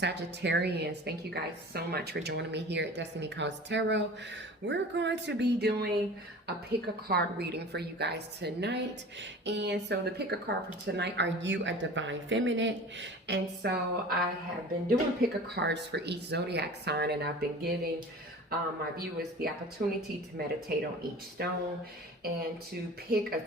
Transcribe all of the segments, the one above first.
Sagittarians. Thank you guys so much for joining me here at Destiny Calls Tarot. We're going to be doing a pick a card reading for you guys tonight. And so the pick a card for tonight, are you a divine feminine? And so I have been doing pick a cards for each zodiac sign, and I've been giving my viewers the opportunity to meditate on each stone and to pick a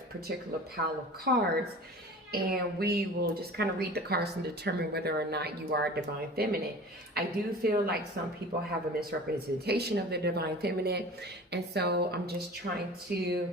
particular pile of cards. And we will just kind of read the cards and determine whether or not you are a divine feminine. I do feel like some people have a misrepresentation of the divine feminine. And so I'm just trying to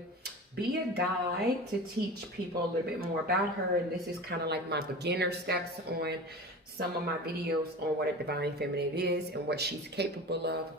be a guide to teach people a little bit more about her. And this is kind of like my beginner steps on some of my videos on what a divine feminine is and what she's capable of.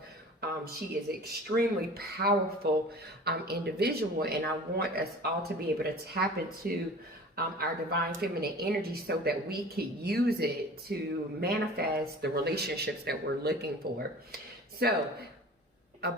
She is an extremely powerful individual, and I want us all to be able to tap into our divine feminine energy so that we could use it to manifest the relationships that we're looking for. So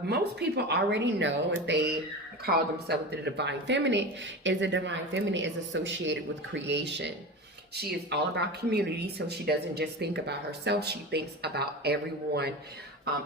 most people already know, if they call themselves the divine feminine, is a divine feminine is associated with creation. She is all about community, so she doesn't just think about herself, she thinks about everyone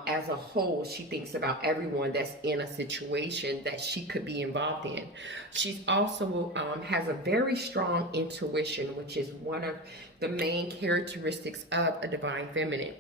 as a whole. She thinks about everyone that's in a situation that she could be involved in. She's also has a very strong intuition, which is one of the main characteristics of a divine feminine.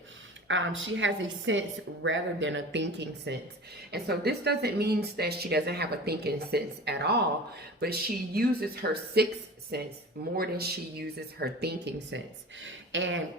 She has a sense rather than a thinking sense. And so this doesn't mean that she doesn't have a thinking sense at all, but she uses her sixth sense more than she uses her thinking sense. And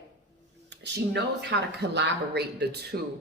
she knows how to collaborate the two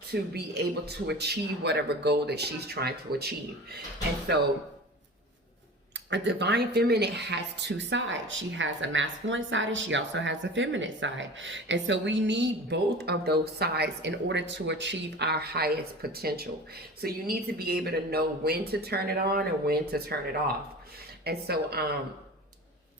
to be able to achieve whatever goal that she's trying to achieve. And so a divine feminine has two sides. She has a masculine side and she also has a feminine side. And so we need both of those sides in order to achieve our highest potential. So you need to be able to know when to turn it on and when to turn it off. And so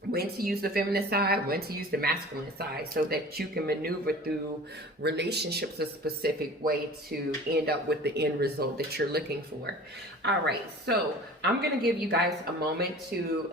when to use the feminine side, when to use the masculine side, so that you can maneuver through relationships a specific way to end up with the end result that you're looking for. All right, so I'm going to give you guys a moment to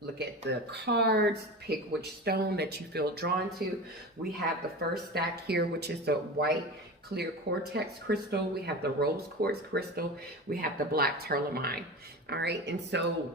look at the cards, pick which stone that you feel drawn to. We have the first stack here, which is the white clear cortex crystal. We have the rose quartz crystal. We have the black tourmaline. All right, and so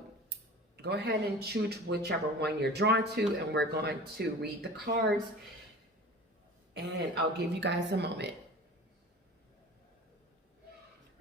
go ahead and choose whichever one you're drawn to, and we're going to read the cards, and I'll give you guys a moment.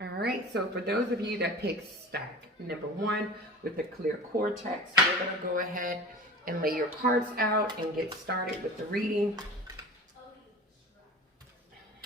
All right, so for those of you that picked stack number 1 with the clear cortex, we're going to go ahead and lay your cards out and get started with the reading.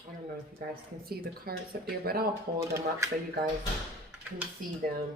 I don't know if you guys can see the cards up there, but I'll pull them up so you guys can see them.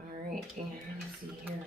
All right, and let me see here.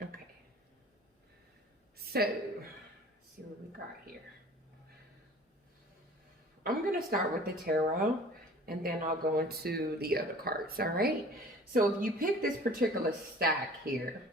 Okay. So, let's see what we got here. I'm going to start with the tarot, and then I'll go into the other cards, all right? So if you pick this particular stack here,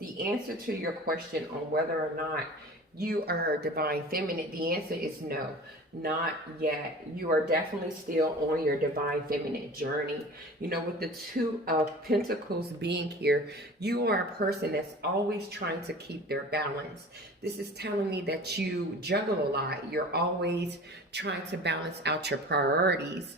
the answer to your question on whether or not you are divine feminine, the answer is no, not yet. You are definitely still on your divine feminine journey. You know, with the Two of Pentacles being here, you are a person that's always trying to keep their balance. This is telling me that you juggle a lot. You're always trying to balance out your priorities.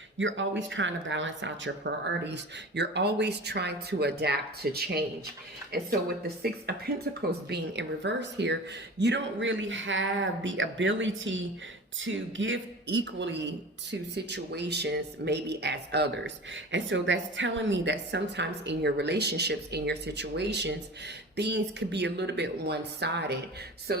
You're always trying to balance out your priorities. You're always trying to adapt to change. And so with the Six of Pentacles being in reverse here, you don't really have the ability to give equally to situations maybe as others. And so that's telling me that sometimes in your relationships, in your situations, things could be a little bit one-sided. So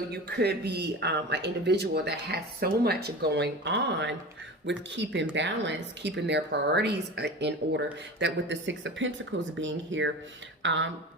you could be an individual that has so much going on with keeping balance, keeping their priorities in order, that with the Six of Pentacles being here,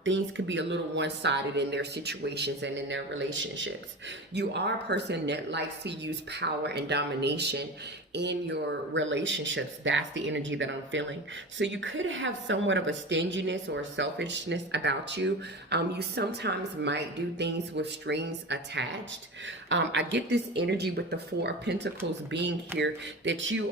things could be a little one-sided in their situations and in their relationships. You are a person that likes to use power and domination in your relationships. That's the energy that I'm feeling. So you could have somewhat of a stinginess or selfishness about you. You sometimes might do things with strings attached. I get this energy with the Four of Pentacles being here that you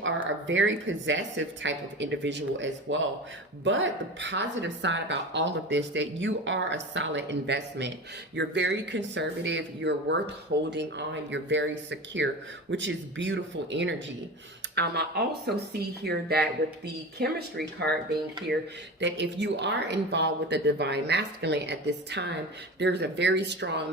are a very possessive type of individual as well. But the positive side about all of this, that you are a solid investment. You're very conservative. You're worth holding on. You're very secure, which is beautiful energy. I also see here that with the chemistry card being here, that if you are involved with the divine masculine at this time, there's a very strong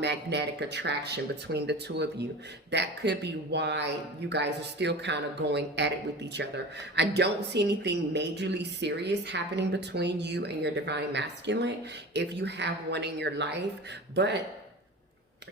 magnetic attraction between the two of you. That could be why you guys are still kind of going at it with each other. I don't see anything majorly serious happening between you and your divine masculine if you have one in your life, but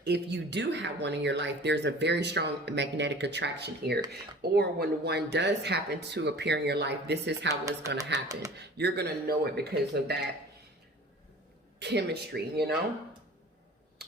if you do have one in your life, there's a very strong magnetic attraction here. Or when one does happen to appear in your life, this is how it's going to happen. You're going to know it because of that chemistry, you know?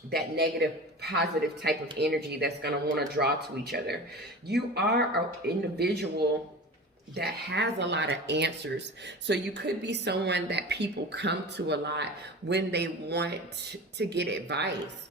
That negative, positive type of energy that's going to want to draw to each other. You are an individual that has a lot of answers. So you could be someone that people come to a lot when they want to get advice.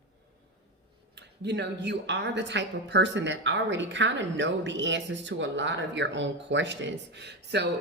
You know, you are the type of person that already kind of know the answers to a lot of your own questions. So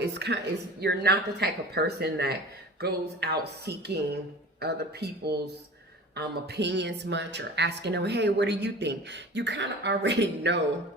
you're not the type of person that goes out seeking other people's opinions much, or asking them, hey, what do you think? You kind of already know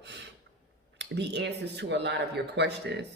the answers to a lot of your questions.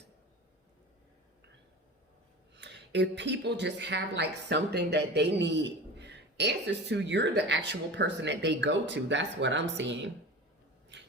If people just have like something that they need answers to, you're the actual person that they go to. That's what I'm seeing.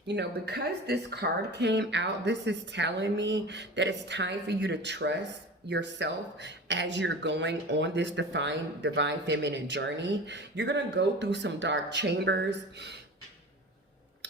You know, because this card came out, this is telling me that it's time for you to trust yourself as you're going on this divine feminine journey. You're going to go through some dark chambers.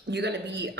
You're going to be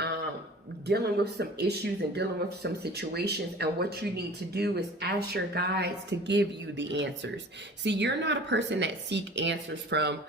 dealing with some issues and dealing with some situations, and what you need to do is ask your guides to give you the answers. See, you're not a person that seek answers from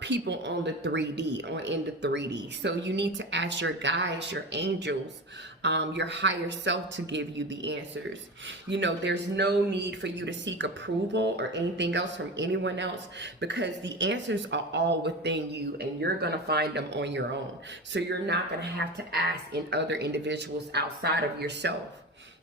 people on the 3D or in the 3D. So you need to ask your guides, your angels, your higher self to give you the answers. You know, there's no need for you to seek approval or anything else from anyone else, because the answers are all within you and you're going to find them on your own. So you're not going to have to ask in other individuals outside of yourself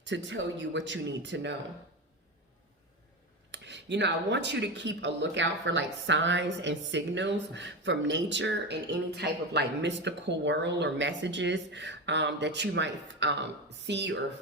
to tell you what you need to know. You know, I want you to keep a lookout for like signs and signals from nature and any type of like mystical world or messages that you might see or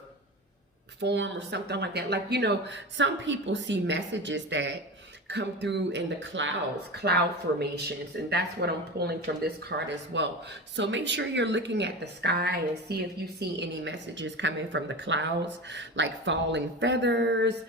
form or something like that. Like, you know, some people see messages that come through in the clouds, cloud formations, and that's what I'm pulling from this card as well. So make sure you're looking at the sky and see if you see any messages coming from the clouds, like falling feathers,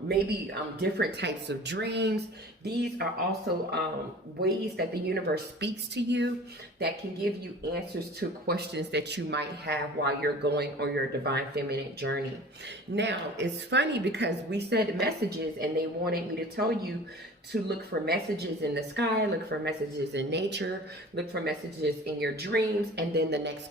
maybe different types of dreams. These are also ways that the universe speaks to you that can give you answers to questions that you might have while you're going on your divine feminine journey. Now, it's funny because we said messages and they wanted me to tell you to look for messages in the sky, look for messages in nature, look for messages in your dreams. And then the next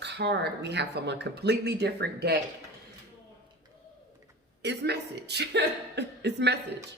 card we have from a completely different deck is message. It's message.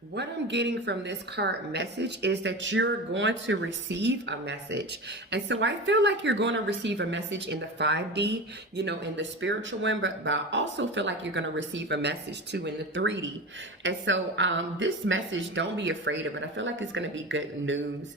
What I'm getting from this card message is that you're going to receive a message. And so I feel like you're going to receive a message in the 5D, you know, in the spiritual one, but I also feel like you're going to receive a message too in the 3D. And so this message, don't be afraid of it. I feel like it's going to be good news.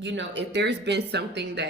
You know, if there's been something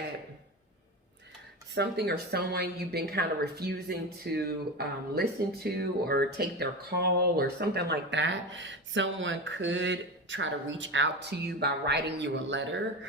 or someone you've been kind of refusing to listen to or take their call or something like that, someone could try to reach out to you by writing you a letter.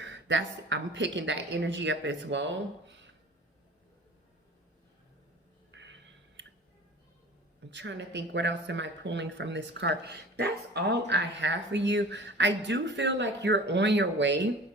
I'm picking that energy up as well. I'm trying to think, what else am I pulling from this card? That's all I have for you. I do feel like you're on your way.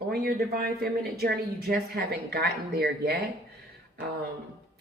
On your divine feminine journey, you just haven't gotten there yet.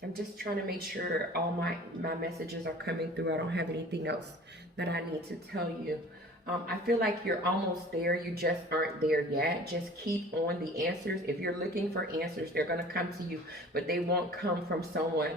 I'm just trying to make sure all my messages are coming through. I don't have anything else that I need to tell you. I feel like you're almost there. You just aren't there yet. Just keep on the answers. If you're looking for answers, they're going to come to you, but they won't come from someone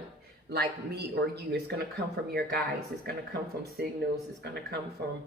like me or you. It's going to come from your guides. It's going to come from signals. It's going to come from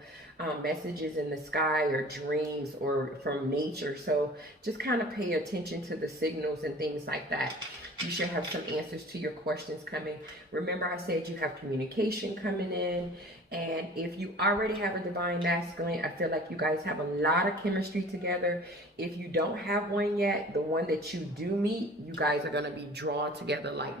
messages in the sky or dreams or from nature. So just kind of pay attention to the signals and things like that. You should have some answers to your questions coming. Remember, I said you have communication coming in. And if you already have a divine masculine, I feel like you guys have a lot of chemistry together. If you don't have one yet, the one that you do meet, you guys are going to be drawn together like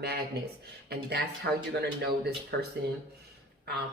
magnets. And that's how you're going to know this person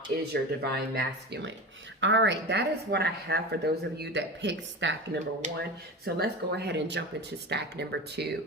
is your divine masculine. All right, that is what I have for those of you that picked stack number 1. So let's go ahead and jump into stack number 2.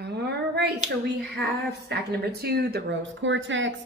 All right, so we have stack number 2, the rose cortex.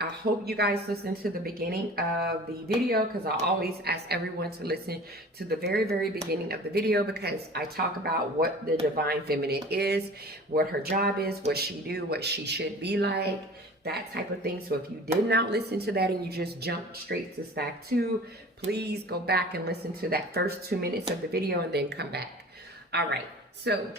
I hope you guys listen to the beginning of the video, because I always ask everyone to listen to the very, very beginning of the video, because I talk about what the divine feminine is, what her job is, what she do, what she should be like, that type of thing. So if you did not listen to that and you just jumped straight to stack 2, please go back and listen to that first 2 minutes of the video and then come back. All right, so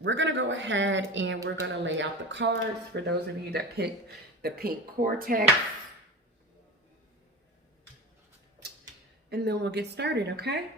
we're going to go ahead and we're going to lay out the cards for those of you that picked the pink cortex. And then we'll get started, okay?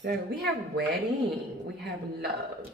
So we have wedding. We have love.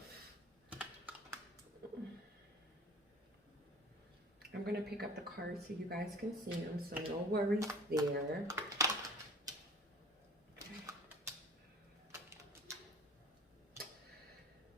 I'm going to pick up the cards so you guys can see them, so no worries there.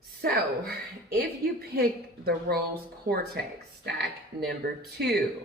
So, if you pick the rose cortex, stack number 2,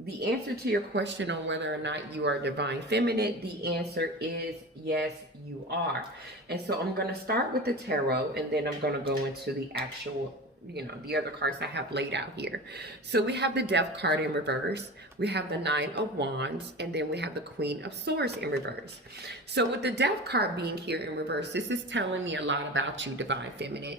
the answer to your question on whether or not you are divine feminine, the answer is yes, you are. And so I'm going to start with the tarot, and then I'm going to go into the actual, the other cards I have laid out here. So we have the Death card in reverse, we have the 9 of Wands, and then we have the Queen of Swords in reverse. So with the Death card being here in reverse, this is telling me a lot about you, divine feminine.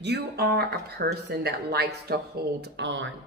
You are a person that likes to hold on.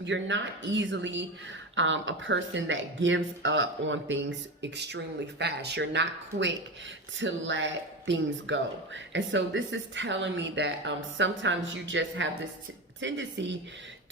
You're not easily a person that gives up on things extremely fast. You're not quick to let things go. And so this is telling me that sometimes you just have this tendency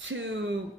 to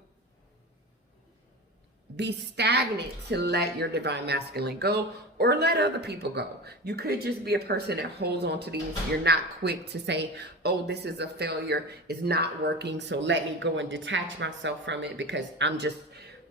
be stagnant, to let your divine masculine go or let other people go. You could just be a person that holds on to these. You're not quick to say, oh, this is a failure, it's not working, so let me go and detach myself from it because I'm just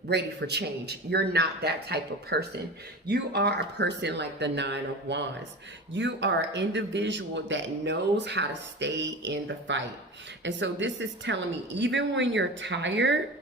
ready for change. You're not that type of person. You are a person like the 9 of Wands. You are an individual that knows how to stay in the fight. And so this is telling me, even when you're tired,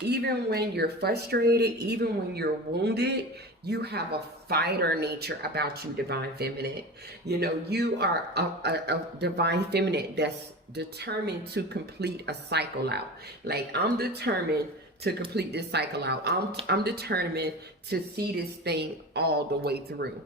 even when you're frustrated, even when you're wounded, you have a fighter nature about you, divine feminine. You are a divine feminine that's determined to complete a cycle out. Like, I'm determined to complete this cycle out. I'm determined to see this thing all the way through.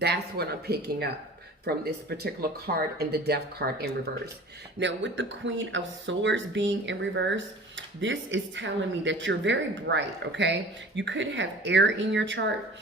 That's what I'm picking up from this particular card and the Death card in reverse. Now, with the Queen of Swords being in reverse, this is telling me that you're very bright, okay? You could have air in your chart.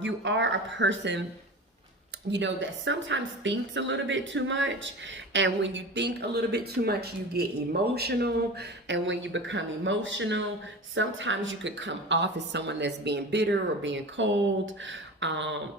You are a person, that sometimes thinks a little bit too much. And when you think a little bit too much, you get emotional. And when you become emotional, sometimes you could come off as someone that's being bitter or being cold.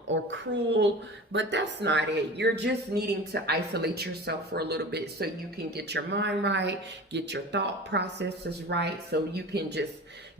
Or cruel, but that's not it. You're just needing to isolate yourself for a little bit so you can get your mind right, get your thought processes right, so you can just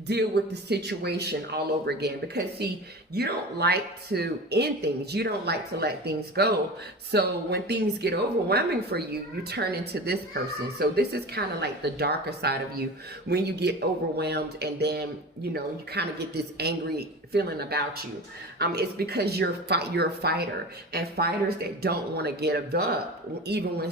deal with the situation all over again. Because see, you don't like to end things. You don't like to let things go. So when things get overwhelming for you, you turn into this person. So this is kind of like the darker side of you when you get overwhelmed, and then, you kind of get this angry feeling about you. It's because you're a fighter, and fighters that don't want to give up, even when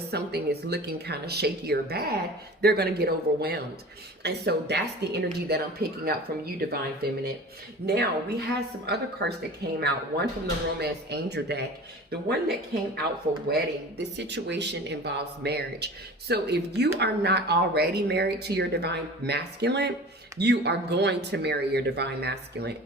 something is looking kind of shaky or bad, they're going to get overwhelmed. And so that's the energy that I'm picking picking up from you, Divine Feminine. Now, we had some other cards that came out. One from the Romance Angel deck. The one that came out for wedding, this situation involves marriage. So if you are not already married to your Divine Masculine, you are going to marry your Divine Masculine.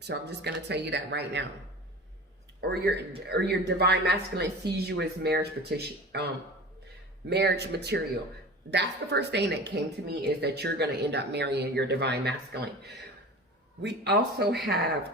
So I'm just going to tell you that right now. Or your Divine Masculine sees you as marriage material. That's the first thing that came to me, is that you're going to end up marrying your Divine Masculine. We also have,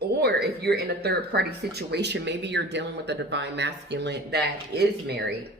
or if you're in a third party situation, maybe you're dealing with a Divine Masculine that is married.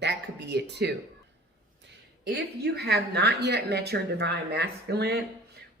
That could be it too. If you have not yet met your Divine Masculine,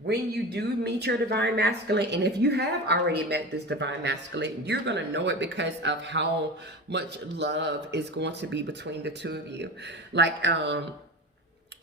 when you do meet your Divine Masculine, and if you have already met this Divine Masculine, you're going to know it because of how much love is going to be between the two of you. Like,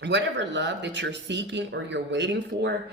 whatever love that you're seeking or you're waiting for,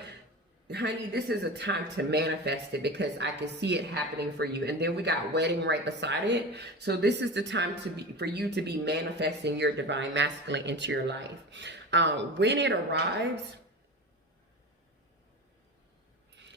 honey, this is a time to manifest it, because I can see it happening for you. And then we got wedding right beside it. So this is the time for you to be manifesting your Divine Masculine into your life. When it arrives,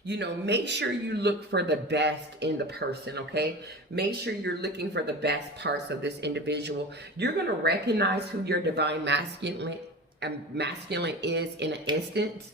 you know, make sure you look for the best in the person, okay? Make sure you're looking for the best parts of this individual. You're going to recognize who your Divine Masculine is in an instant.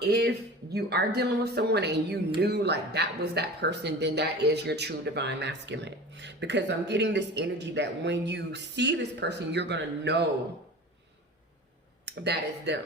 If you are dealing with someone and you knew like that was that person, then that is your true Divine Masculine. Because I'm getting this energy that when you see this person, you're going to know that is them.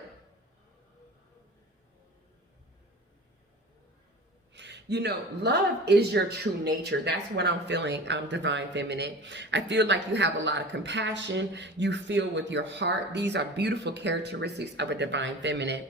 You know, love is your true nature. That's what I'm feeling, Divine Feminine. I feel like you have a lot of compassion. You feel with your heart. These are beautiful characteristics of a Divine Feminine.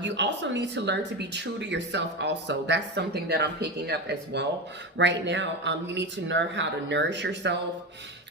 You also need to learn to be true to yourself also. That's something that I'm picking up as well right now. You need to learn how to nourish yourself.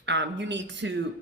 You need to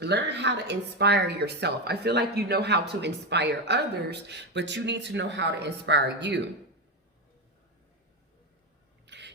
learn how to inspire yourself. I feel like you know how to inspire others, but you need to know how to inspire you.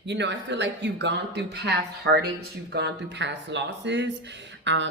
You know, I feel like you've gone through past heartaches, you've gone through past losses,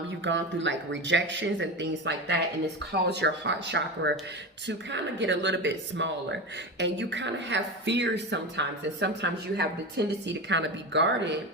you've gone through like rejections and things like that, and it's caused your heart chakra to kind of get a little bit smaller. And you kind of have fears sometimes, and sometimes you have the tendency to kind of be guarded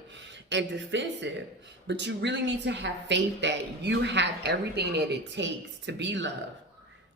and defensive. But you really need to have faith that you have everything that it takes to be loved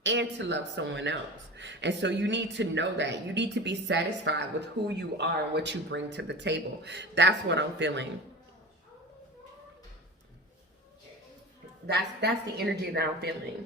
and to love someone else. And so you need to know that. You need to be satisfied with who you are and what you bring to the table. That's what I'm feeling. That's the energy that I'm feeling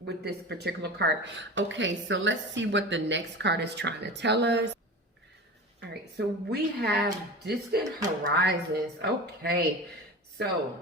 with this particular card. Okay, so let's see what the next card is trying to tell us. All right, so we have distant horizons. Okay, so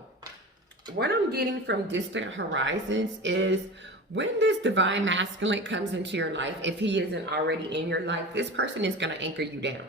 what I'm getting from distant horizons is when this Divine Masculine comes into your life, if he isn't already in your life, this person is going to anchor you down.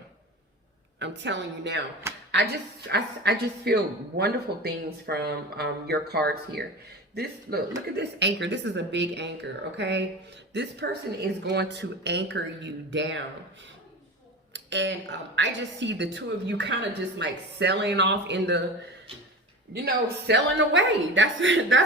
I'm telling you now. I just feel wonderful things from your cards here. This, look at this anchor. This is a big anchor, okay? This person is going to anchor you down. And I just see the two of you kind of just like selling off in the, you know, selling away. That's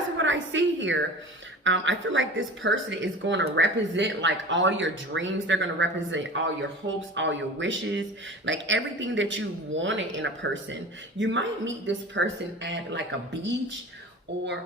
what I see here. I feel like this person is going to represent like all your dreams. They're going to represent all your hopes, all your wishes, like everything that you wanted in a person. You might meet this person at like a beach or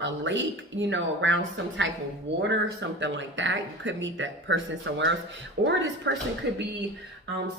a lake, you know, around some type of water, something like that. You could meet that person somewhere else. Or this person could be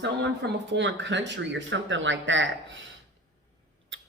someone from a foreign country or something like that.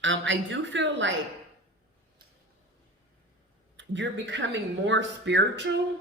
I do feel like you're becoming more spiritual.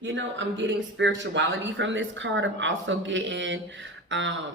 You know, I'm getting spirituality from this card. I'm also getting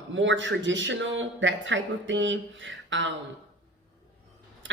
more traditional, that type of thing.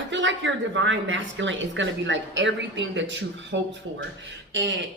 I feel like your Divine Masculine is going to be like everything that you've hoped for. And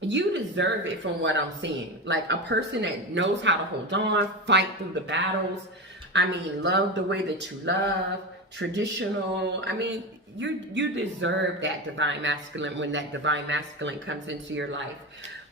you deserve it from what I'm seeing. Like a person that knows how to hold on, fight through the battles. I mean, love the way that you love, traditional. I mean, you deserve that Divine Masculine when that Divine Masculine comes into your life.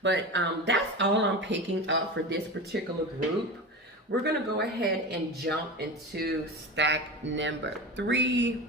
But that's all I'm picking up for this particular group. We're going to go ahead and jump into stack number 3.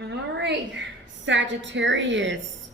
All right. Sagittarius,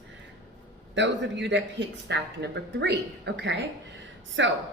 those of you that pick stack number 3, okay? So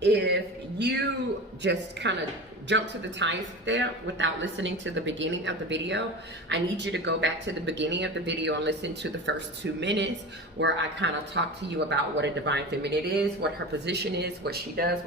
if you just kind of jump to the timestamp without listening to the beginning of the video, I need you to go back to the beginning of the video and listen to the first 2 minutes where I kind of talk to you about what a divine feminine is, what her position is, what she does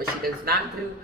not do.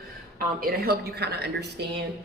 It'll help you kind of understand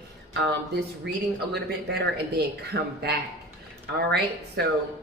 this reading a little bit better, and then come back. All right, so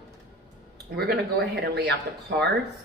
we're gonna go ahead and lay out the cards,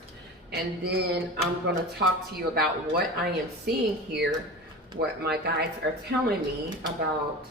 and then I'm gonna talk to you about what I am seeing here, what my guides are telling me about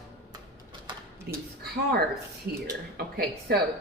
these cards here. Okay, so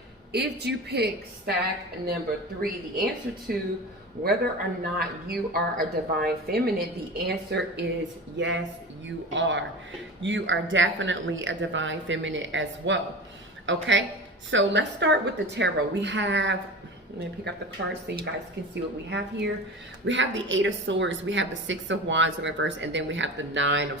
if you pick stack number 3, the answer to whether or not you are a divine feminine, the answer is yes, you are. You are definitely a divine feminine as well. Okay, so let's start with the tarot. We have, let me pick up the cards so you guys can see what we have here. We have the 8 of Swords, we have the 6 of Wands in reverse, and then we have the 9 of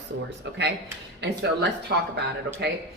Swords, okay? And so let's talk about it, okay?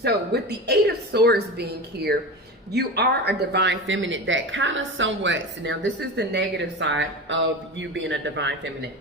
So with the 8 of Swords being here, you are a divine feminine that kind of somewhat, so now this is the negative side of you being a divine feminine.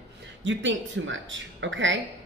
You think too much, okay?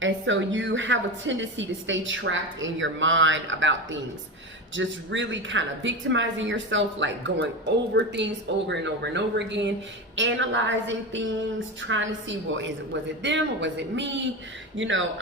And so you have a tendency to stay trapped in your mind about things. Just really kind of victimizing yourself, like going over things over and over and over again, analyzing things, trying to see, well, was it them or was it me? You know,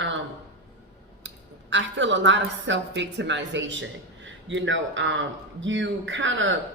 I feel a lot of self-victimization. You know, you kind of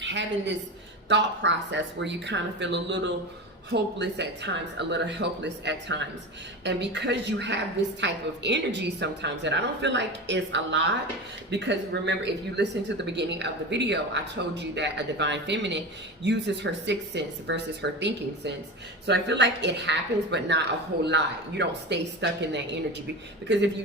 having this thought process where you kind of feel a little hopeless at times, a little helpless at times. And because you have this type of energy sometimes, that I don't feel like it's a lot, because remember, if you listen to the beginning of the video, I told you that a divine feminine uses her 6th sense versus her thinking sense. So I feel like it happens, but not a whole lot. You don't stay stuck in that energy, because if you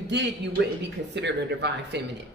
did, you wouldn't be considered a divine feminine.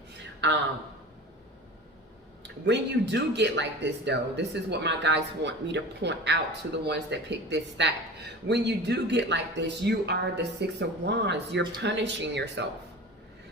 When you do get like this, though, this is what my guides want me to point out to the ones that pick this stack. When you do get like this, you are the 6 of Wands. You're punishing yourself.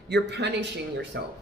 You're punishing yourself.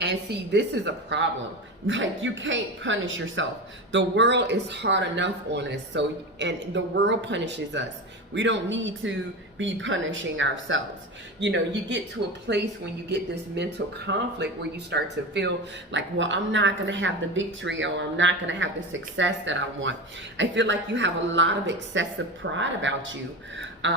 And see, this is a problem. Like, you can't punish yourself. The world is hard enough on us. So, and the world punishes us. We don't need to be punishing ourselves. You know, you get to a place when you get this mental conflict where you start to feel like, well, I'm not going to have the victory, or I'm not going to have the success that I want. I feel like you have a lot of excessive pride about you.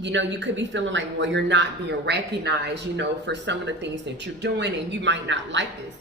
You know, you could be feeling like, well, you're not being recognized, you know, for some of the things that you're doing, and you might not like this.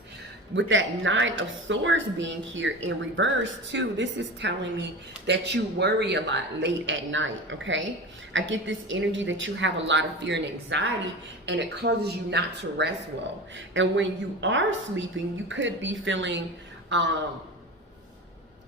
With that 9 of Swords being here in reverse too, this is telling me that you worry a lot late at night, okay? I get this energy that you have a lot of fear and anxiety, and it causes you not to rest well. And when you are sleeping, you could be feeling,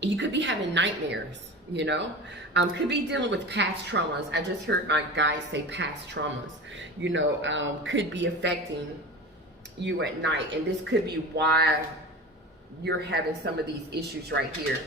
you could be having nightmares. You know, could be dealing with past traumas. I just heard my guys say past traumas, you know, could be affecting you at night. And this could be why you're having some of these issues right here,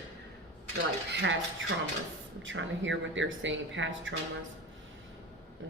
like past traumas. I'm trying to hear what they're saying, past traumas.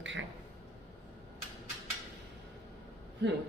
Okay. I'm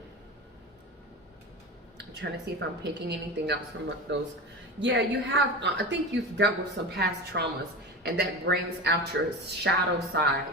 trying to see if I'm picking anything else from those. Yeah, you have, I think you've dealt with some past traumas, and that brings out your shadow side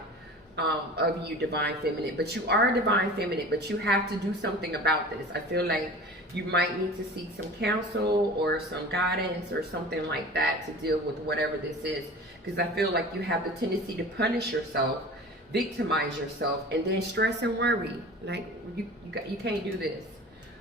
of you, divine feminine. But you are a divine feminine, but you have to do something about this. I feel like you might need to seek some counsel or some guidance or something like that to deal with whatever this is. Because I feel like you have the tendency to punish yourself, victimize yourself, and then stress and worry. Like, you can't do this.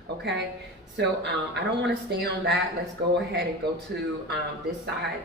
Okay, so I don't want to stay on that. Let's go ahead and go to this side.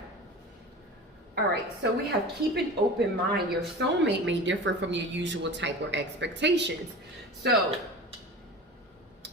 All right, so we have keep an open mind. Your soulmate may differ from your usual type or expectations. So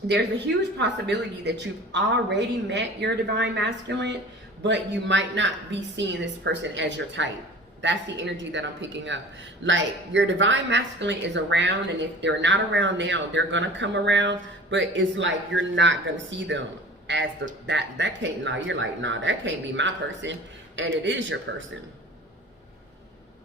there's a huge possibility that you've already met your divine masculine, but you might not be seeing this person as your type. That's the energy that I'm picking up. Like, your divine masculine is around, and if they're not around now, they're gonna come around, but it's like you're not gonna see them as that can't, no, you're like, nah, that can't be my person, and it is your person.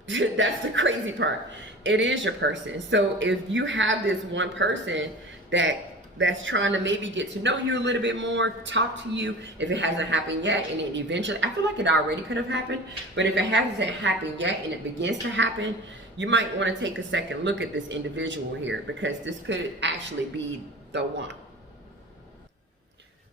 That's the crazy part. It is your person. So if you have this one person that that's trying to maybe get to know you a little bit more, talk to you if it hasn't happened yet, and it eventually, I feel like it already could have happened, but if it hasn't happened yet and it begins to happen, you might want to take a second look at this individual here, because this could actually be the one.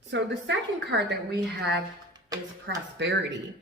So the second card that we have is prosperity.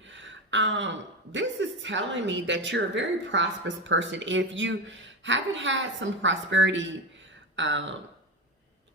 This is telling me that you're a very prosperous person. If you haven't had some prosperity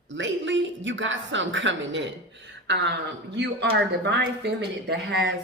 lately, you got some coming in. You are divine feminine that has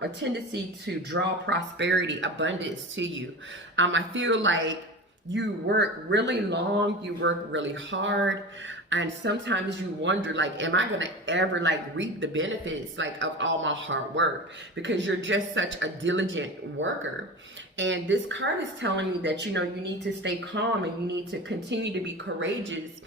a tendency to draw prosperity, abundance to you. I feel like you work really long, you work really hard, and sometimes you wonder, like, am I gonna ever like reap the benefits like of all my hard work? Because you're just such a diligent worker. And this card is telling me that, you know, you need to stay calm and you need to continue to be courageous,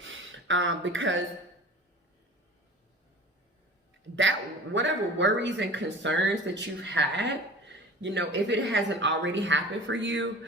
because that whatever worries and concerns that you've had, you know, if it hasn't already happened for you,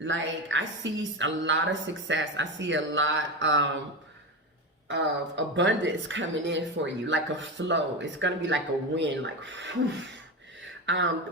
like, I see a lot of success. I see a lot of abundance coming in for you, like a flow. It's gonna be like a wind, like whew.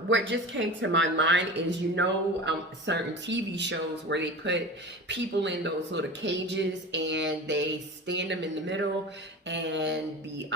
What just came to my mind is, you know, certain TV shows where they put people in those little cages and they stand them in the middle, and the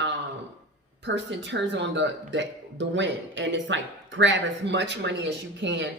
person turns on the wind, and it's like, grab as much money as you can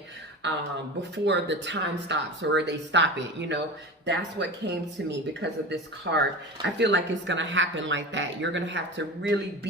before the time stops or they stop it. You know, that's what came to me because of this card. I feel like it's gonna happen like that. You're gonna have to really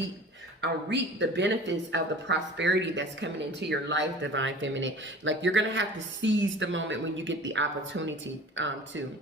reap the benefits of the prosperity that's coming into your life, divine feminine. Like, you're gonna have to seize the moment when you get the opportunity to.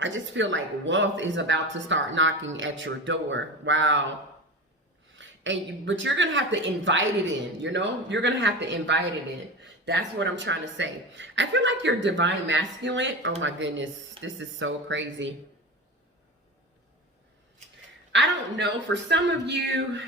I just feel like wealth is about to start knocking at your door. Wow. But you're going to have to invite it in, you know? You're going to have to invite it in. That's what I'm trying to say. I feel like you're divine masculine. Oh my goodness, this is so crazy. I don't know. For some of you,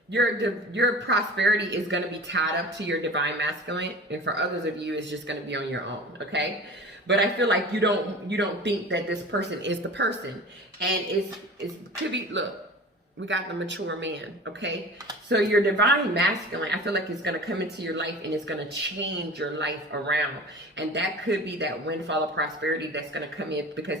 your prosperity is going to be tied up to your divine masculine. And for others of you, it's just going to be on your own, okay? But I feel like you don't think that this person is the person. And it could be, look, we got the mature man, okay? So your divine masculine, I feel like it's going to come into your life and it's going to change your life around. And that could be that windfall of prosperity that's going to come in, because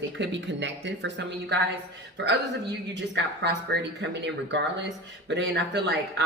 they could be connected for some of you guys. For others of you, you just got prosperity coming in regardless. But then I feel like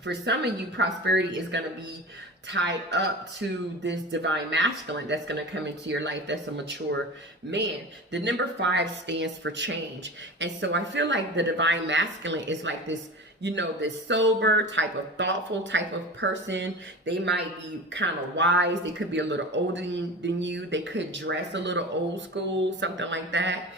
for some of you, prosperity is going to be tied up to this divine masculine that's going to come into your life. That's a mature man. The number 5 stands for change. And so I feel like the divine masculine is like this, you know, this sober type of thoughtful type of person. They might be kind of wise. They could be a little older than you. They could dress a little old school, something like that.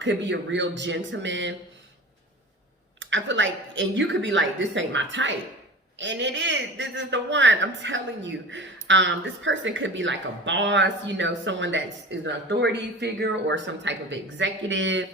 Could be a real gentleman. I feel like, and you could be like, this ain't my type. And it is. This is the one. I'm telling you. This person could be like a boss, you know, someone that is an authority figure or some type of executive.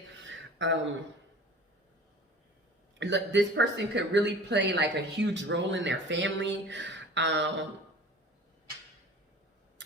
Look, this person could really play like a huge role in their family.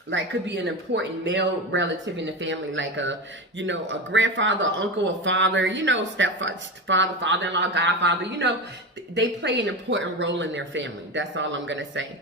Like, could be an important male relative in the family, like a, you know, a grandfather, uncle, a father, you know, stepfather, father-in-law, godfather, you know, they play an important role in their family. That's all I'm going to say.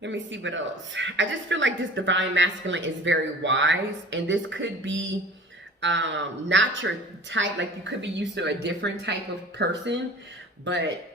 Let me see what else. I just feel like this divine masculine is very wise, and this could be not your type. Like, you could be used to a different type of person, but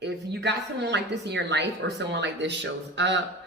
if you got someone like this in your life, or someone like this shows up,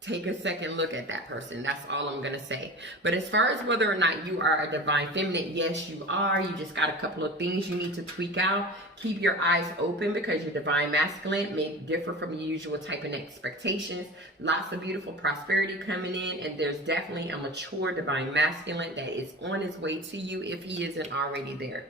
take a second look at that person. That's all I'm going to say. But as far as whether or not you are a divine feminine, yes, you are. You just got a couple of things you need to tweak out. Keep your eyes open, because your divine masculine may differ from your usual type of expectations. Lots of beautiful prosperity coming in, and there's definitely a mature divine masculine that is on his way to you if he isn't already there.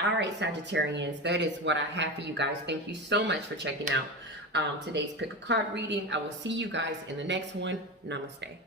All right, Sagittarians, that is what I have for you guys. Thank you so much for checking out today's pick a card reading. I will see you guys in the next one. Namaste.